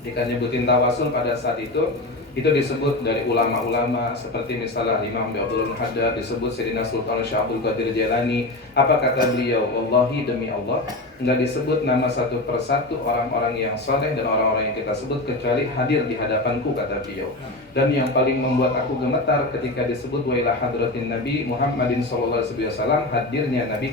jika nyebutin tawasul pada saat itu disebut dari ulama-ulama seperti misalnya Imam Abdul Haddad, disebut Sayyidina Sultan Syekh Abdul Qadir Jailani. Apa kata beliau? Wallahi demi Allah, enggak disebut nama satu persatu orang-orang yang saleh dan orang-orang yang kita sebut kecuali hadir di hadapanku, kata beliau. Dan yang paling membuat aku gemetar ketika disebut wa ila hadratin Nabi Muhammadin sallallahu alaihi wasallam, hadirnya Nabi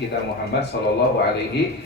kita Muhammad sallallahu alaihi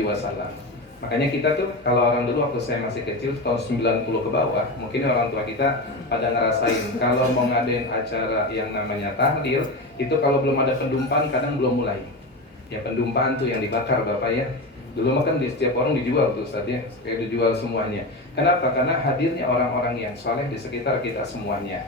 wasallam. Makanya kita tuh kalau orang dulu waktu saya masih kecil tahun 90 ke bawah, mungkin orang tua kita pada ngerasain kalau mau ngadain acara yang namanya tahlil, itu kalau belum ada pendumpaan kadang belum mulai. Ya pendumpaan tuh yang dibakar Bapak ya. Dulu mah kan di setiap orang dijual tuh Ustaz ya, kayak dijual semuanya. Kenapa? Karena hadirnya orang-orang yang soleh di sekitar kita semuanya.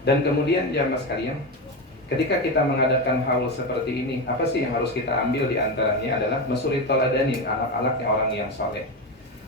Dan kemudian jamaah sekalian, ketika kita mengadakan haul seperti ini, apa sih yang harus kita ambil di antaranya adalah mesuri toladani, anak-anaknya orang yang soleh.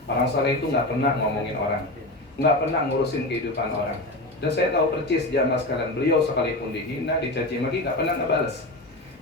Orang soleh itu nggak pernah ngomongin orang, nggak pernah ngurusin kehidupan orang. Dan saya tahu percis jamaah sekalian, beliau sekalipun dihina, dicaci maki, nggak pernah ngebalas.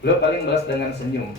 Beliau paling balas dengan senyum.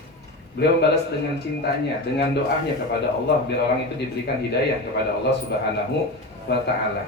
Beliau balas dengan cintanya, dengan doanya kepada Allah, biar orang itu diberikan hidayah kepada Allah Subhanahu wa Ta'ala.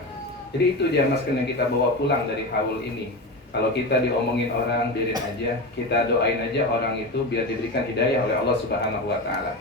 Jadi itu jamaah sekalian yang kita bawa pulang dari haul ini. Kalau kita diomongin orang, biarin aja, kita doain aja orang itu biar diberikan hidayah oleh Allah Subhanahu wa Ta'ala.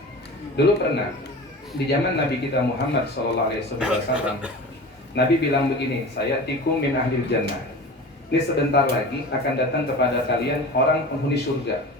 Dulu pernah di zaman Nabi kita Muhammad sallallahu alaihi wasallam, Nabi bilang begini, saya tikum min ahlil jannah. Ini sebentar lagi akan datang kepada kalian orang penghuni surga.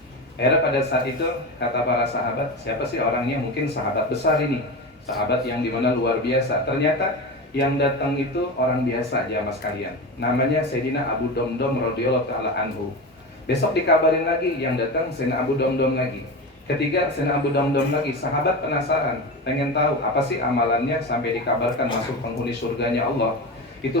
Akhirnya pada saat itu kata para sahabat, siapa sih orangnya? Mungkin sahabat besar ini, sahabat yang dimana luar biasa. Ternyata yang datang itu orang biasa jamaah sekalian. Namanya Sayyidina Abu Domdom radhiyallahu taala anhu. Besok dikabarin lagi yang datang Sayyidina Abu Domdom lagi. Ketiga Sayyidina Abu Domdom lagi. Sahabat penasaran, pengen tahu apa sih amalannya sampai dikabarkan masuk penghuni surganya Allah. Itu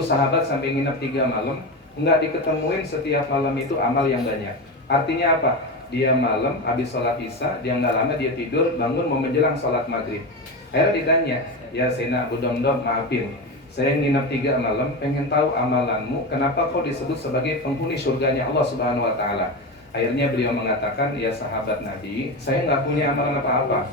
sahabat sampai nginep 3 malam, enggak diketemuin setiap malam itu amal yang banyak. Artinya apa? Dia malam habis sholat isya, dia nggak lama dia tidur, bangun mau menjelang sholat maghrib. Akhirnya ditanya, ya Sayyidina Abu Domdom, maafin, saya nginap 3 malam, pengen tahu amalanmu, kenapa kau disebut sebagai penghuni surganya Allah Subhanahu wa Ta'ala. Akhirnya beliau mengatakan, ya sahabat Nabi, saya nggak punya amalan apa-apa,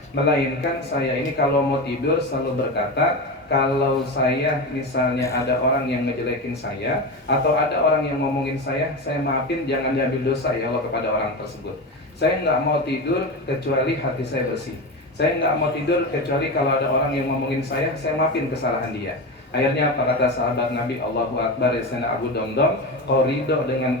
melainkan saya ini kalau mau tidur selalu berkata, kalau saya misalnya ada orang yang ngejelekin saya, atau ada orang yang ngomongin saya maafin, jangan diambil dosa ya Allah kepada orang tersebut. Saya nggak mau tidur kecuali hati saya bersih. Saya nggak mau tidur kecuali kalau ada orang yang ngomongin saya maafin kesalahan dia. Akhirnya apa kata sahabat Nabi, Allahu Akbar, ya Sayyidina Abu Domdom, kau ridho dengan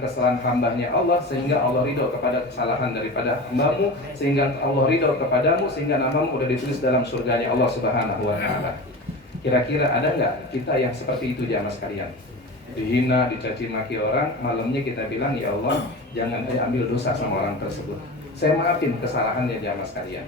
kesalahan hambanya Allah, sehingga Allah ridho kepada kesalahan daripada hambamu, sehingga Allah ridho kepadamu, sehingga namamu sudah ditulis dalam surganya Allah Subhanahu wa Ta'ala. Kira-kira ada nggak kita yang seperti itu jamaah sekalian? Dihina, dicaci maki orang, malamnya kita bilang, ya Allah, jangan ambil dosa sama orang tersebut. Saya maafin kesalahannya jamaah sekalian.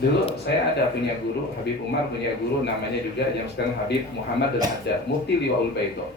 Dulu saya ada punya guru, Habib Umar punya guru namanya juga jamaah sekalian Habib Muhammad Al-Haddad, Mufti Liwaul Baito.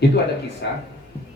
Itu ada kisah,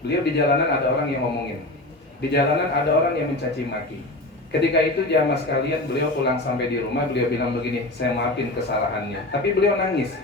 beliau di jalanan ada orang yang ngomongin. Di jalanan ada orang yang mencaci maki. Ketika itu jamaah sekalian, beliau pulang sampai di rumah, beliau bilang begini, saya maafin kesalahannya. Tapi beliau nangis.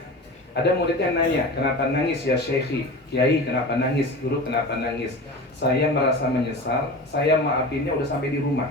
Ada muridnya nanya, kenapa nangis ya Syekhi? Kiai kenapa nangis? Guru kenapa nangis? Saya merasa menyesal, saya maafinnya udah sampai di rumah.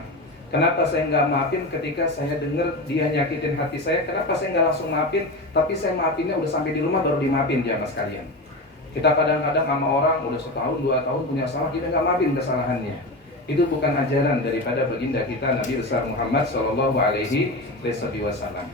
Kenapa saya nggak maafin ketika saya dengar dia nyakitin hati saya? Kenapa saya nggak langsung maafin? Tapi saya maafinnya udah sampai di rumah baru dimaafin jamaah sekalian. Kita kadang-kadang sama orang udah setahun, 2 tahun punya salah, kita nggak maafin kesalahannya. Itu bukan ajaran daripada baginda kita Nabi besar Muhammad Sallallahu Alaihi Wasallam.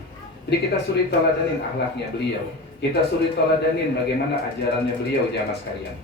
Jadi kita suri teladanin akhlaknya beliau. Kita suri teladanin bagaimana ajarannya beliau jamaah sekalian.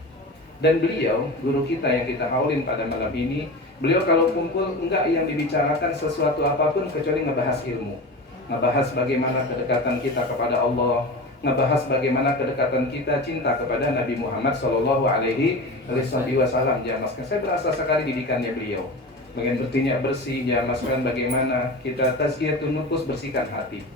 Dan beliau, guru kita yang kita haulin pada malam ini, beliau kalau kumpul enggak yang dibicarakan sesuatu apapun kecuali ngebahas ilmu. Ngebahas bagaimana kedekatan kita kepada Allah, ngebahas bagaimana kedekatan kita cinta kepada Nabi Muhammad Sallallahu Alaihi Wasallam. Jamaah sekalian, saya berasa sekali didikannya beliau. Bagian bertinyak bersih, jamaah sekalian, bagaimana kita tazkiyatun nufus, bersihkan hati.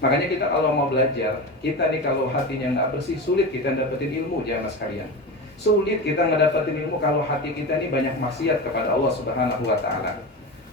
Makanya kita kalau mau belajar, kita nih kalau hatinya nggak bersih, sulit kita dapetin ilmu jamaah sekalian. Sulit kita ngedapetin ilmu kalau hati kita ini banyak maksiat kepada Allah Subhanahu Wa Taala.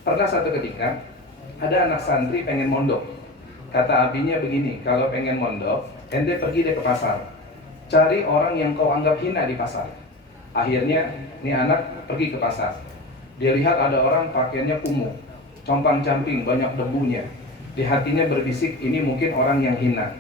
Pernah satu ketika ada anak santri pengen mondok. Kata abinya begini, kalau pengen mondok, ente pergi deh ke pasar, cari orang yang kau anggap hina di pasar. Akhirnya nih anak pergi ke pasar. Dia lihat ada orang pakaiannya kumuh, compang-camping, banyak debunya. Di hatinya berbisik, ini mungkin orang yang hina.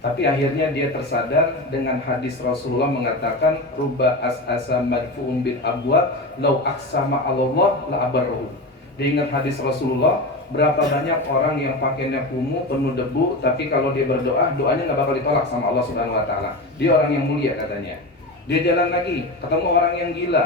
Tapi akhirnya dia tersadar dengan hadis Rasulullah mengatakan, rubba as'asa madfu'un bil abwab law aqsama 'ala Allah la abarruhu. Dia ingat hadis Rasulullah, berapa banyak orang yang pakaiannya kumuh, penuh debu, tapi kalau dia berdoa, doanya nggak bakal ditolak sama Allah Subhanahu Wa Taala. Dia orang yang mulia katanya. Dia jalan lagi, ketemu orang yang gila.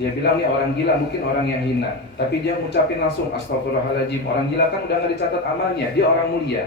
Dia bilang nih orang gila mungkin orang yang hina, tapi dia ngucapin langsung astagfirullahaladzim. Orang gila kan udah nggak dicatat amalnya, dia orang mulia.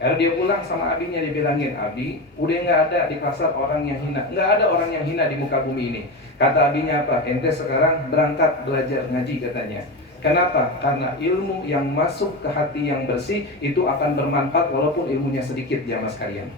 Dia pulang sama abinya, dibilangin, abi udah nggak ada di pasar orang yang hina, nggak ada orang yang hina di muka bumi ini. Kata abinya apa? Ente sekarang berangkat belajar ngaji katanya. Kenapa? Karena ilmu yang masuk ke hati yang bersih itu akan bermanfaat walaupun ilmunya sedikit jamaah sekalian.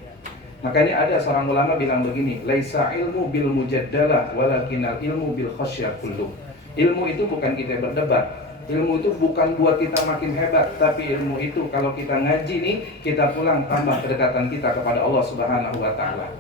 Makanya ada seorang ulama bilang begini, laisa ilmu bil mujaddalah walakinal ilmu bil khasyah kullu. Ilmu itu bukan kita berdebat, ilmu itu bukan buat kita makin hebat, tapi ilmu itu kalau kita ngaji nih, kita pulang tambah kedekatan kita kepada Allah Subhanahu Wa Taala.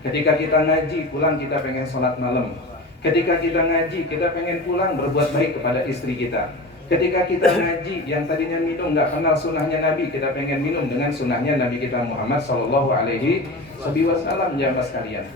Ketika kita ngaji, pulang kita pengen sholat malam. Ketika kita ngaji, kita pengen pulang berbuat baik kepada istri kita. Ketika kita ngaji, yang tadinya minum nggak kenal sunnahnya Nabi, kita pengen minum dengan sunnahnya Nabi kita Muhammad Sallallahu Alaihi Wasallam jamaah sekalian.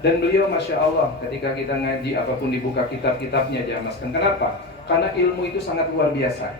Dan beliau Masya Allah, ketika kita ngaji apapun dibuka kitab-kitabnya jamaah sekalian. Kenapa? Karena ilmu itu sangat luar biasa.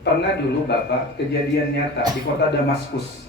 Pernah dulu Bapak kejadian nyata di kota Damaskus.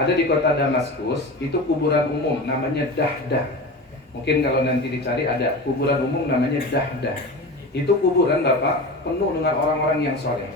Ada di kota Damaskus, itu kuburan umum namanya Dahdah. Mungkin kalau nanti dicari ada kuburan umum namanya Dahdah. Itu kuburan Bapak penuh dengan orang-orang yang soleh.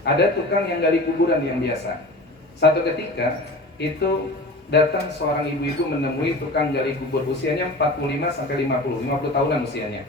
Ada tukang yang gali kuburan yang biasa. Satu ketika itu datang seorang ibu-ibu menemui tukang gali kubur, usianya 45 sampai 50 tahunan usianya.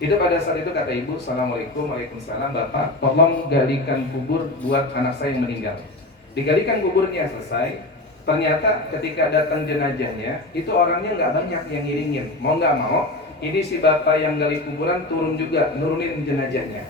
Itu pada saat itu kata ibu, assalamualaikum, waalaikumsalam, Bapak tolong galikan kubur buat anak saya yang meninggal. Digalikan kuburnya selesai. Ternyata ketika datang jenazahnya, itu orangnya nggak banyak yang ngiringin. Mau nggak mau, ini si bapak yang gali kuburan turun juga, nurunin jenazahnya.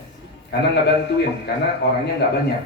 Karena nggak bantuin, karena orangnya nggak banyak.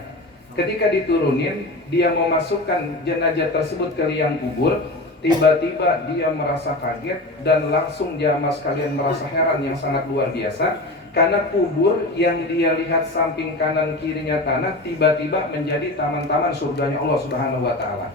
Ketika diturunin, dia mau masukkan jenazah tersebut ke liang kubur, tiba-tiba dia merasa kaget dan langsung jamaah sekalian merasa heran yang sangat luar biasa. Karena kubur yang dia lihat samping kanan kirinya tanah, tiba-tiba menjadi taman-taman surganya Allah Subhanahu Wa Taala.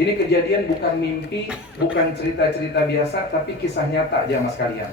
Ini kejadian bukan mimpi, bukan cerita-cerita biasa, tapi kisah nyata jamaah sekalian.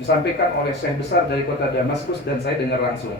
Disampaikan oleh syekh besar dari kota Damaskus dan saya dengar langsung.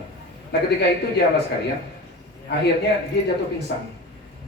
Nah ketika itu jamaah sekalian, akhirnya dia jatuh pingsan.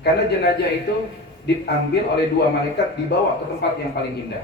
Karena jenazah itu diambil oleh 2 malaikat, dibawa ke tempat yang paling indah.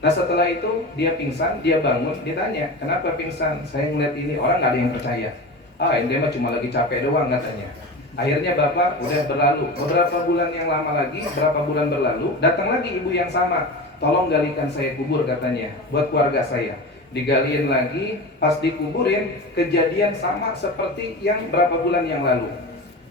Nah setelah itu dia pingsan, dia bangun, ditanya, kenapa pingsan? Saya ngeliat ini, orang gak ada yang percaya. Ente mah cuma lagi capek doang katanya. Akhirnya bapak udah berlalu, beberapa bulan yang lama lagi, berapa bulan berlalu, datang lagi ibu yang sama. tolong galikan saya kubur katanya buat keluarga saya. Digaliin lagi, pas dikuburin kejadian sama seperti yang berapa bulan yang lalu.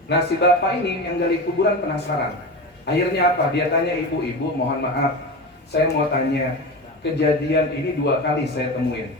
Nah si bapak ini yang gali kuburan penasaran. Akhirnya apa? Dia tanya ibu-ibu, mohon maaf, saya mau tanya, kejadian ini 2 kali saya temuin.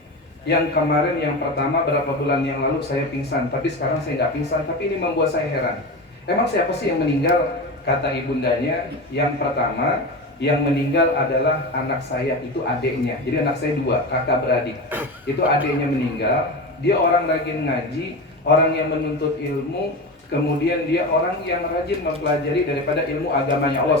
Yang kemarin yang pertama berapa bulan yang lalu saya pingsan, tapi sekarang saya nggak pingsan, tapi ini membuat saya heran. Emang siapa sih yang meninggal? Kata ibundanya, yang pertama yang meninggal adalah anak saya, itu adiknya. Jadi anak saya 2, kakak beradik. Itu adiknya meninggal, dia orang rajin ngaji, orang yang menuntut ilmu, kemudian dia orang yang rajin mempelajari daripada ilmu agamanya Allah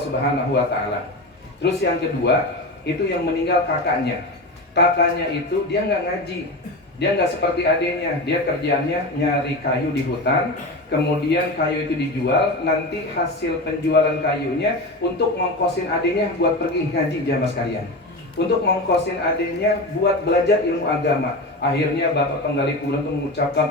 Subhanahu wa Ta'ala. Terus yang kedua, itu yang meninggal kakaknya. Kakaknya itu dia nggak ngaji, dia nggak seperti adiknya, dia kerjaannya nyari kayu di hutan, kemudian kayu itu dijual, nanti hasil penjualan kayunya untuk ngongkosin adiknya buat pergi ngaji jamaah sekalian, untuk ngongkosin adiknya buat belajar ilmu agama. Akhirnya bapak penggali kuburan itu mengucapkan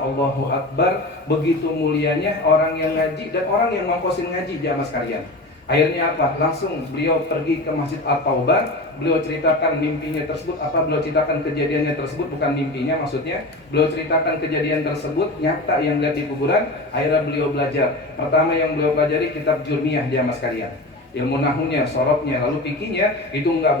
Allahu Akbar, begitu mulianya orang yang ngaji dan orang yang ngongkosin ngaji jamaah sekalian. Akhirnya apa? Langsung beliau pergi ke Masjid At-Taubah, beliau ceritakan mimpinya tersebut, beliau ceritakan kejadiannya tersebut, bukan mimpinya maksudnya, beliau ceritakan kejadian tersebut nyata yang lihat di kuburan. Akhirnya beliau belajar. Pertama yang beliau pelajari kitab Jurmiyah jamaah sekalian, ilmu nahwunya, sorobnya, lalu fikihnya. Itu nggak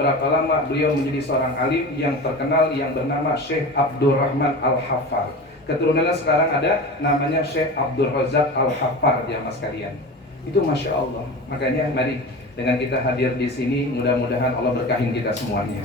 berapa lama beliau menjadi seorang alim yang terkenal yang bernama Syekh Abdurrahman Al-Haffar. Keturunannya sekarang ada namanya Syekh Abdul Razak Al-Haffar jamaah sekalian. Itu Masya Allah. Makanya mari dengan kita hadir di sini, mudah-mudahan Allah berkahin kita semuanya.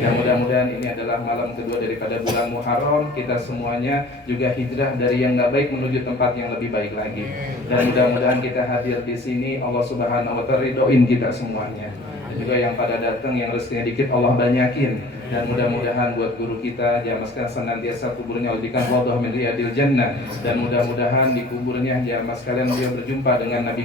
Dan mudah-mudahan ini adalah malam kedua daripada bulan Muharram. Kita semuanya juga hijrah dari yang nggak baik menuju tempat yang lebih baik lagi. Dan mudah-mudahan kita hadir di sini, Allah Subhanahu wa Ta'ala ridhoin kita semuanya. Dan juga yang pada datang yang rezekinya dikit Allah banyakin. Dan mudah-mudahan buat guru kita jamaah sekalian senantiasa kuburnya Allah jadikan wadhah min riyadil jannah. Dan mudah-mudahan di kuburnya jamaah sekalian beliau berjumpa dengan Nabi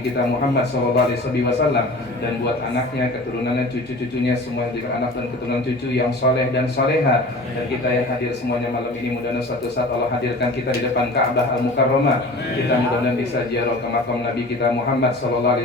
kita Muhammad SAW. Dan buat anaknya, keturunannya, cucu-cucunya semua diberikan anak dan keturunan cucu yang soleh dan soleha. Dan kita yang hadir semuanya malam ini, mudah-mudahan suatu saat Allah hadirkan kita di depan Ka'bah Al-Mukarramah. Kita mudah-mudahan bisa ziarah ke makam Nabi kita Muhammad SAW.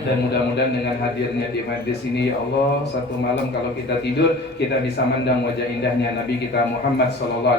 Dan mudah-mudahan dengan hadirnya di majlis ini, ya Allah, satu malam kalau kita tidur, kita bisa mandang wajah indahnya Nabi kita Muhammad SAW.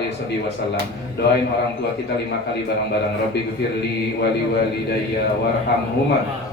Doain orang tua kita 5 kali bareng-bareng. Rabbi gfirli wali walidayya warhamhuma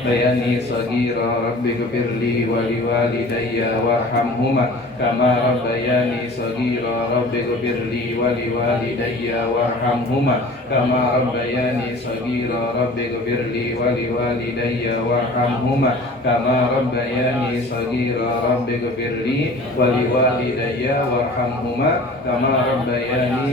bayani sagira, Rabbi gfirli wali walidayya warhamhuma kama rabbayani sagira, Rabbi gfirli wali walidayya warhamhuma kama rabbayani sagira, Rabbi gfirli wali walidayya warhamhuma kama rabbayani sagira, Rabbi gfirli wali walidayya warhamhuma kama rabbayani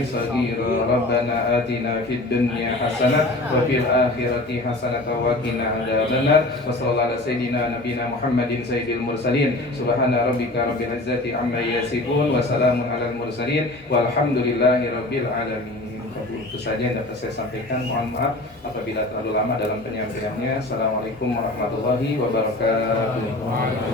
sagira. Rabbana atina fid dunya hasanah wa fil akhirati hasanah wa qina adzabannar. Wa sallallahu ala sayyidina nabiyina Muhammadin sayyidil mursalin. Subhana rabbika rabbil izzati amma yasifun wa salamun alal mursalin walhamdulillahi rabbil alamin. Itu saja yang dapat saya sampaikan. Mohon maaf apabila terlalu lama dalam penyampaiannya. Assalamualaikum warahmatullahi wabarakatuh.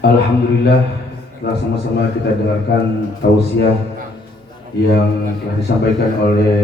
Alhamdulillah, telah sama-sama kita dengarkan tausiah yang telah disampaikan oleh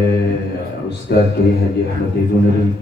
Ustaz Kiai Haji Ahmad Izunuri.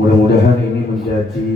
Mudah-mudahan ini menjadi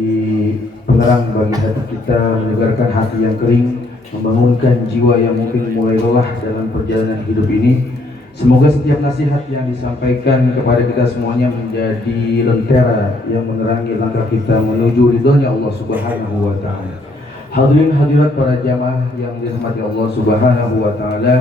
penerang bagi hati kita, menyegarkan hati yang kering, membangunkan jiwa yang mungkin mulai lelah dalam perjalanan hidup ini. Semoga setiap nasihat yang disampaikan kepada kita semuanya menjadi lentera yang menerangi langkah kita menuju ridhonya Allah Subhanahu wa Ta'ala. Hadirin hadirat para jamaah yang dirahmati Allah Subhanahu wa Ta'ala,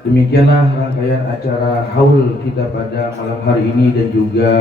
demikianlah rangkaian acara haul kita pada malam hari ini dan juga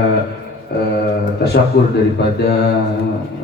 tasyakur daripada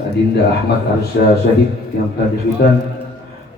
Adinda Ahmad Arsya Syahid yang telah dikhitan.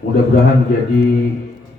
Mudah-mudahan menjadi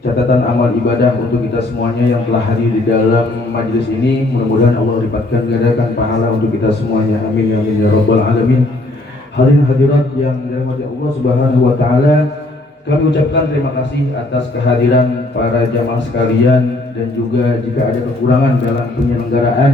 catatan amal ibadah untuk kita semuanya yang telah hadir di dalam majelis ini. Mudah-mudahan Allah lipatkan gandakan pahala untuk kita semuanya. Amin ya amin ya rabbal alamin. Hadirin hadirat yang dirahmati Allah Subhanahu wa Ta'ala, kami ucapkan terima kasih atas kehadiran para jamaah sekalian, dan juga jika ada kekurangan dalam penyelenggaraan,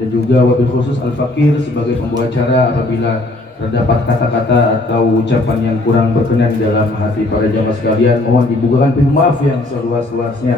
dan juga wabil khusus Al-Fakir sebagai pembawa acara apabila terdapat kata-kata atau ucapan yang kurang berkenan dalam hati para jamaah sekalian, mohon dibukakan pintu maaf yang seluas-luasnya.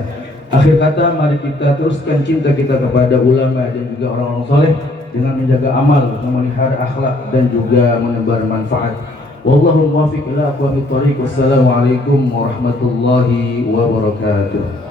Akhir kata, mari kita teruskan cinta kita kepada ulama dan juga orang-orang soleh dengan menjaga amal, memelihara akhlak dan juga menebar manfaat. Wallahu muwaffiq ila aqwamit thoriq. Wassalamualaikum warahmatullahi wabarakatuh.